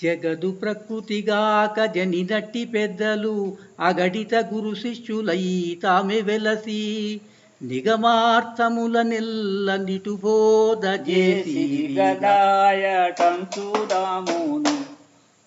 జగదు ప్రకృతిగాక జనినట్టి పెద్దలు అగడిత గురు శిష్యులై తామె వెలసి నిగమార్థముల నెల్ల నిటుబోధ చేసి గదాయటంచుదామును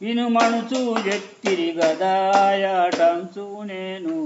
వినుమణుచు ఎత్తిరి గదాయటంచు నేను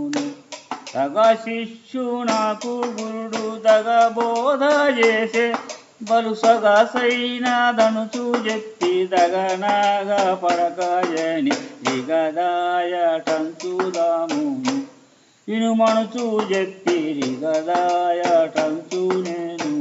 తగ శిష్యునకు గురుడు తగ బోధ చేసే బలు సగసైనదనుచు చెప్పి దగనాగా పడకయని రిగదాయటంచుదామును వినుమణుచు చెప్పి రిగదాయటంచు నేను.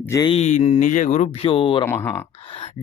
జై నిజ గురుభ్యో నమః.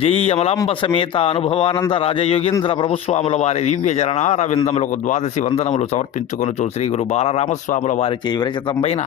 జై అమలాంబ సమేత అనుభవానంద రాజయోగేంద్ర ప్రభుస్వాముల వారి దివ్య చరణారవిందములకు ద్వాదశి వందనములు సమర్పించుకొనుచు శ్రీ గురు బాలరామస్వాముల వారిచే విరచితంపైన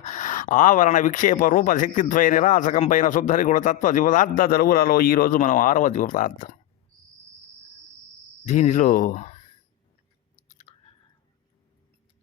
ఆవరణ విక్షేప రూప శక్తిద్వయ నిరాసకంపైన శుద్ధరి గుణతత్వ దివదార్థ దరువులలో ఈరోజు మనం 6వ దివదార్థం. దీనిలో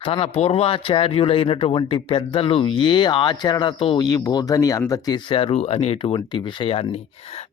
తన పూర్వాచార్యులైనటువంటి పెద్దలు ఏ ఆచరణతో ఈ బోధని అందచేశారు అనేటువంటి విషయాన్ని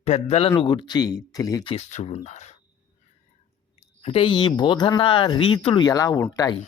పెద్దలను గురించి తెలియచేస్తూ ఉన్నారు. అంటే ఈ బోధన రీతులు ఎలా ఉంటాయి,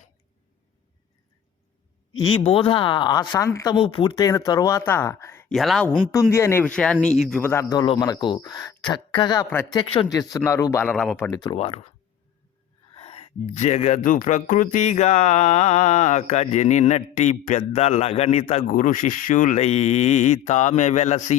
ఈ బోధ ఆశాంతము పూర్తయిన తరువాత ఎలా ఉంటుంది అనే విషయాన్ని ఈ ద్విపదార్థంలో మనకు చక్కగా ప్రత్యక్షం చేస్తున్నారు బాలరామ పండితులు వారు. జగదు ప్రకృతిగా కజనినట్టి పెద్ద లగణిత గురు శిష్యులై తామె వెలసి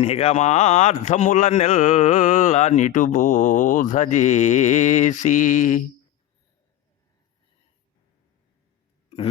నిగమార్థముల నెల్ల నిటు బోధ చేసి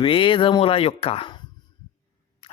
వేదముల యొక్క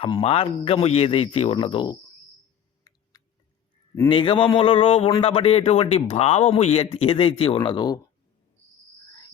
ఆ మార్గము ఏదైతే ఉన్నదో, నిగమములలో ఉండబడేటువంటి భావము ఏదైతే ఉన్నదో,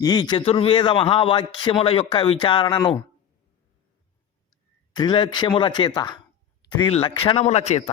ఈ చతుర్వేద మహావాక్యముల యొక్క విచారణను త్రిలక్షణముల చేత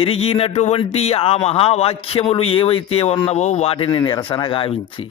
ఎరిగినటువంటి ఆ మహావాక్యములు ఏవైతే ఉన్నవో వాటిని నిరసన గావించి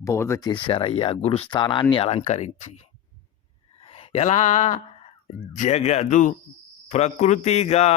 బోధ చేశారయ్యా, గురుస్థానాన్ని అలంకరించి. ఎలా? జగదు ప్రకృతిగా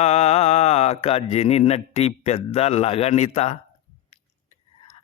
జనినట్టి పెద్ద లగణిత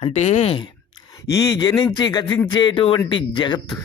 అంటే ఈ జనించి గతించేటువంటి జగత్తు,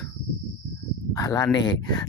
అలానే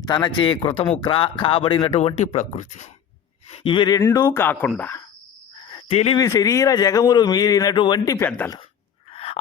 తనచే కృతము కాబడినటువంటి ప్రకృతి, ఇవి రెండూ కాకుండా తెలివి శరీర జగములు మీరినటువంటి పెద్దలు,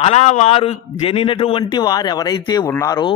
అలా వారు జనినటువంటి వారు ఎవరైతే ఉన్నారో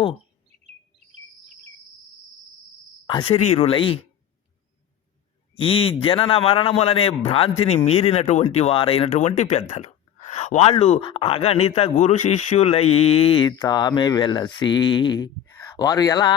అశరీరులై ఈ జనన మరణములనే భ్రాంతిని మీరినటువంటి వారైనటువంటి పెద్దలు, వాళ్ళు అగణిత గురు శిష్యులై తామే వెలసి, వారు ఎలా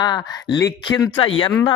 ఎన్న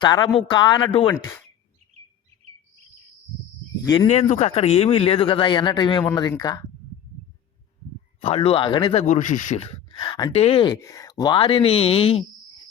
తరము కానటువంటి, ఎన్నేందుకు అక్కడ ఏమీ లేదు కదా, ఎన్నటం ఏమున్నది ఇంకా, వాళ్ళు అగణిత గురు శిష్యులు. అంటే వారిని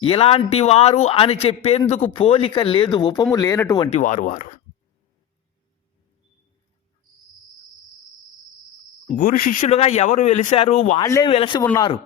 ఇలాంటి వారు అని చెప్పేందుకు పోలిక లేదు, ఉపము లేనటువంటి వారు. గురు శిష్యులుగా ఎవరు వెలిశారు? వాళ్ళే వెలసి ఉన్నారు.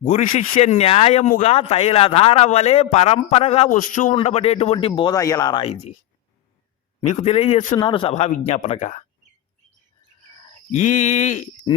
గురు శిష్య న్యాయముగా తైలధార వలె పరంపరగా వస్తూ ఉండబడేటువంటి బోధ ఎలారా ఇది మీకు తెలియజేస్తున్నాను సభా విజ్ఞాపనగా. ఈ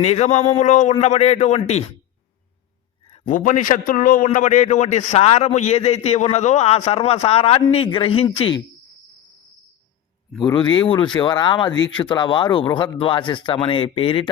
నిగమములో ఉండబడేటువంటి ఉపనిషత్తుల్లో ఉండబడేటువంటి సారము ఏదైతే ఉన్నదో ఆ సర్వసారాన్ని గ్రహించి గురుదేవులు శివరామ దీక్షితుల వారు బృహద్వాసిష్టమనే పేరిట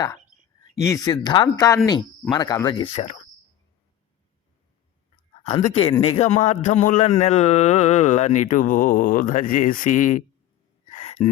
ఈ సిద్ధాంతాన్ని మనకు అందజేశారు. అందుకే నిగమార్థముల నెల్ల నిటు బోధ చేసి,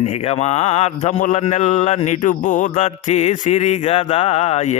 నిగమార్థముల నెల్ల నిటు బోధ చేసిరి గదా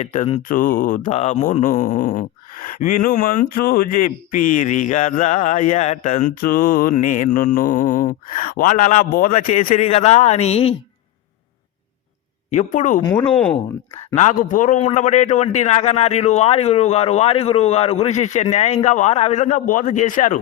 ఎటంచు దామును వినుమంచు చెప్పిరి గదా ఎటంచు నేనును. వాళ్ళు అలా బోధ చేసిరి కదా అని ఎప్పుడు మును నాకు పూర్వం ఉండబడేటువంటి నాగనార్యులు వారి గురువు గారు గురు శిష్య న్యాయంగా వారు ఆ విధంగా బోధ చేశారు.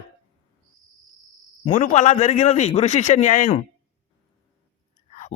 మునుపు అలా జరిగినది గురు శిష్య న్యాయం.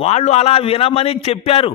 వాళ్ళు అలా వినమని చెప్పారు.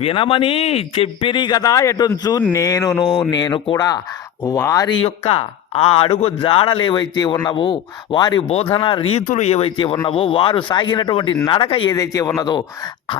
వినమని చెప్పిరి కదా ఎటుంచు నేను కూడా వారి యొక్క ఆ అడుగు జాడలు ఏవైతే ఉన్నవో, వారి బోధన రీతులు ఏవైతే ఉన్నవో, వారు సాగినటువంటి నడక ఏదైతే ఉన్నదో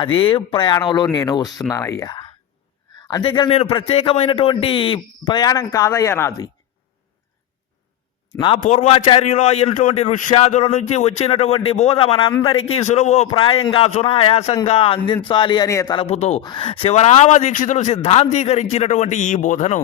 అదే ప్రయాణంలో నేను వస్తున్నానయ్యా. అంతేకాని నేను ప్రత్యేకమైనటువంటి ప్రయాణం కాదయ్యా నాది. నా పూర్వాచార్యులు అయినటువంటి ఋష్యాదుల నుంచి వచ్చినటువంటి బోధ మనందరికీ సులభోప్రాయంగా సునాయాసంగా అందించాలి అనే తలపుతో శివరామ దీక్షితులు సిద్ధాంతీకరించినటువంటి ఈ బోధను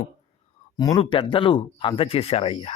మును పెద్దలు అందచేశారయ్యా.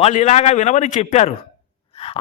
వాళ్ళు ఇలాగా వినమని చెప్పారు.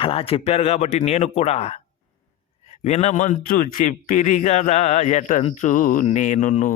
అలా చెప్పారు కాబట్టి నేను కూడా వినమంచు చెప్పిరి గదా ఎటంచు నేనును,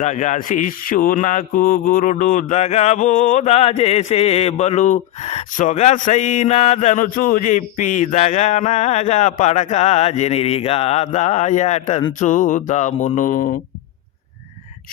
దగా శిష్యు నాకు గురుడు దగా బోధ చేసే బలు, సొగసైనదనుచు చెప్పి దగానాగా పడక జనిరిగా దాయటంచు దామును.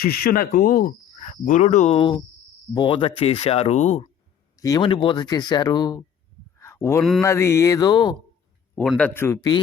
శిష్యునకు గురుడు బోధ చేశారు. ఏమని బోధ చేశారు? ఉన్నది ఏదో ఉండ చూపి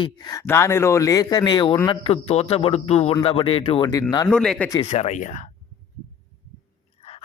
దానిలో లేకనే ఉన్నట్టు తోచబడుతూ ఉండబడేటువంటి నన్ను లేక చేశారయ్యా.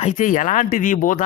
అయితే ఎలాంటిది బోధ?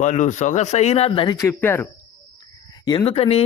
బలు సొగసైనదని చెప్పారు. ఎందుకని?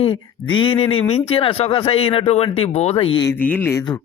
దీనిని మించిన సొగసైనటువంటి బోధ ఏదీ లేదు.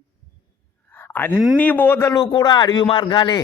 అన్ని బోధలు కూడా అడవి మార్గాలే,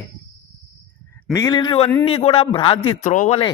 మిగిలినవన్నీ కూడా భ్రాంతి త్రోవలే.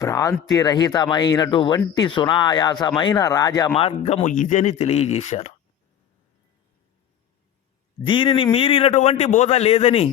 భ్రాంతి రహితమైనటువంటి సునాయాసమైన రాజమార్గము ఇదని తెలియజేశారు. దీనిని మీరినటువంటి బోధ లేదని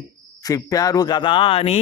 చెప్పారు కదా అని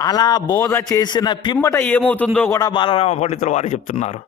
అలా బోధ చేసిన పిమ్మట ఏమవుతుందో కూడా బాలరామ పండితులు వారు చెప్తున్నారు.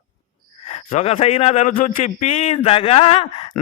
సొగసైనదనుచు చెప్పి దగా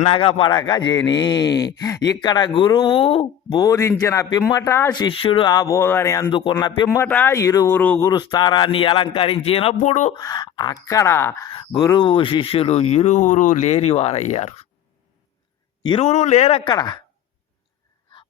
నగపడక జని. ఇక్కడ గురువు బోధించిన పిమ్మట, శిష్యుడు ఆ బోధని అందుకున్న పిమ్మట ఇరువురు గురుస్థానాన్ని అలంకరించినప్పుడు అక్కడ గురువు శిష్యులు ఇరువురు లేనివారయ్యారు. ఇరువురు లేరక్కడ.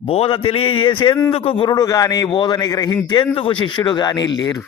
బోధ తెలియజేసేందుకు గురుడు కానీ, బోధని గ్రహించేందుకు శిష్యుడు కానీ లేరు.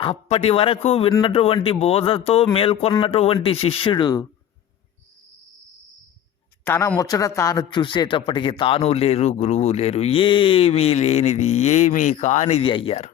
అప్పటి వరకు విన్నటువంటి బోధతో మేల్కొన్నటువంటి శిష్యుడు తన ముచ్చట తాను చూసేటప్పటికి తాను లేరు, గురువు లేరు, ఏమీ లేనిది ఏమీ కానిది అయ్యారు.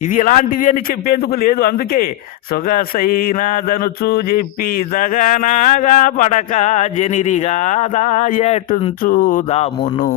ఇది ఎలాంటిది అని చెప్పేందుకు లేదు. అందుకే సొగసైనదనుచు చెప్పి దగనాగా పడక జనిరిగా దాయటుంచు దామును,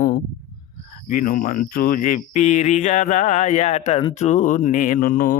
వినుమంచు చెప్పిరి గదా యాటంచు నేనును.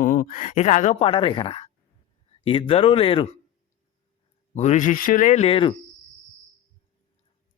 ఇక అగపడరు. ఇక ఇద్దరూ లేరు, గురు శిష్యులే లేరు.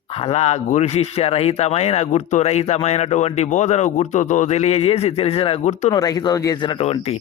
అలా గురు శిష్య రహితమైన, గుర్తు రహితమైనటువంటి బోధన గుర్తుతో తెలియజేసి తెలిసిన గుర్తును రహితం చేసినటువంటి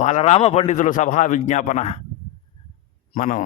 బాలరామ పండితులు సభా విజ్ఞాపన మనం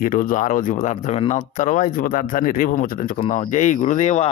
ఈరోజు 6వ ద్విపదార్థం విన్నాం. తర్వాతి ద్విపదార్థాన్ని రేపు ముచ్చటించుకుందాం. జై గురుదేవా.